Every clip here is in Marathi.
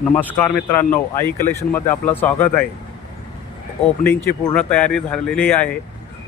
नमस्कार मित्रांनो, आई कलेक्शनमध्ये आपलं स्वागत आहे। ओपनिंगची पूर्ण तयारी झालेली आहे।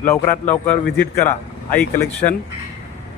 लवकरात लवकर व्हिजिट करा आई कलेक्शन,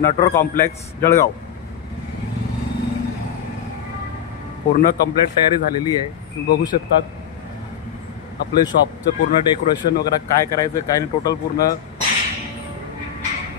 नटवर कॉम्प्लेक्स, जळगाव। पूर्ण कंप्लीट तयारी झालेली आहे। तुम्ही बघू शकतात आपले शॉपचं पूर्ण डेकोरेशन वगैरे काय करायचं काय नाही, टोटल पूर्ण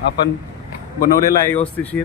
आपण बनवलेलं आहे व्यवस्थितशीर।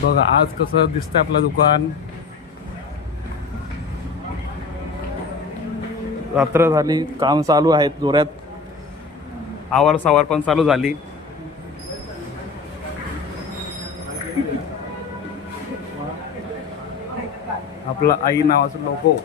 बघा आज कसं दिसतंय आपलं दुकान। रात्र झाली, काम चालू आहेत जोरात, आवर सावर पण चालू झाली। आपला आई नावाचं लोगो,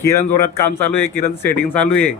किरण जोरात काम चालू आहे, किरणचं सेटिंग चालू आहे।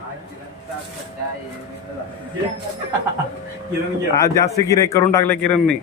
आज जास्त गिऱ्हाईक करून टाकलं किरणने।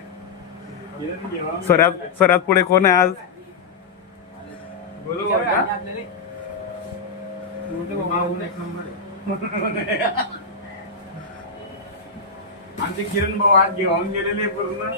सऱ्यात पुढे कोण आहे आज? आमचे किरण भाऊ आज घेऊन गेलेले पूर्ण।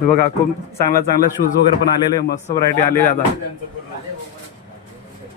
बघा खूप चांगला शूज वगैरे पण आलेले, मस्त व्हरायटी आलेली आता।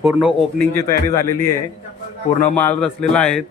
पूर्ण ओपनिंगची तयारी झालेली आहे, पूर्ण माल रचलेला आहे।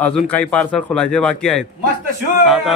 अजून काही पार्सल खोलायचे बाकी आहेत। मस्त शूज आता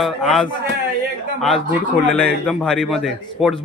आज बूट खोललेला आहे एकदम भारी मध्ये, स्पोर्ट्स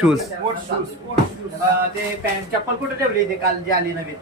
शूज। ते पॅन्ट चप्पल कुठे ठेवली? ते काल जे आली नवीन,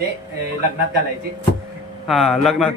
ते लग्नात घालायची। हा लग्नात,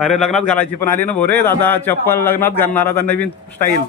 अरे लग्नात घालायची पण आली ना भो रे दादा, चप्पल लग्नात घालणार आता नवीन स्टाईल।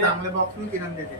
चांगले बॉक्स मी किरण देते।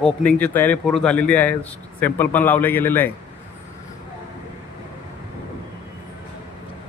ओपनिंगची तयारी पूर्ण झालेली आहे, सॅम्पल पण लावले गेलेले आहे।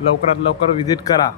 लवकरात लवकर व्हिजिट करा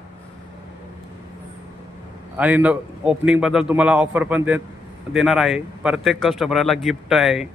आणि ओपनिंग बद्दल तुम्हाला ऑफर पण देणार आहे। प्रत्येक कस्टमरला गिफ्ट आहे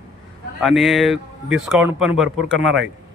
आणि डिस्काउंट पण भरपूर करणार आहे।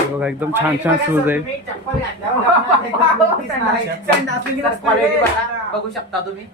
बघा एकदम छान शूज आहे। बघू शकता तुम्ही।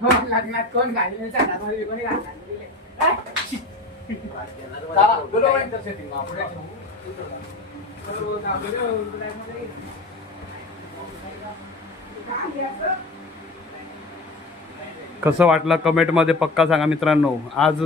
कसं वाटलं कमेंटमध्ये पक्का सांगा मित्रांनो। आज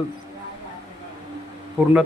पूर्ण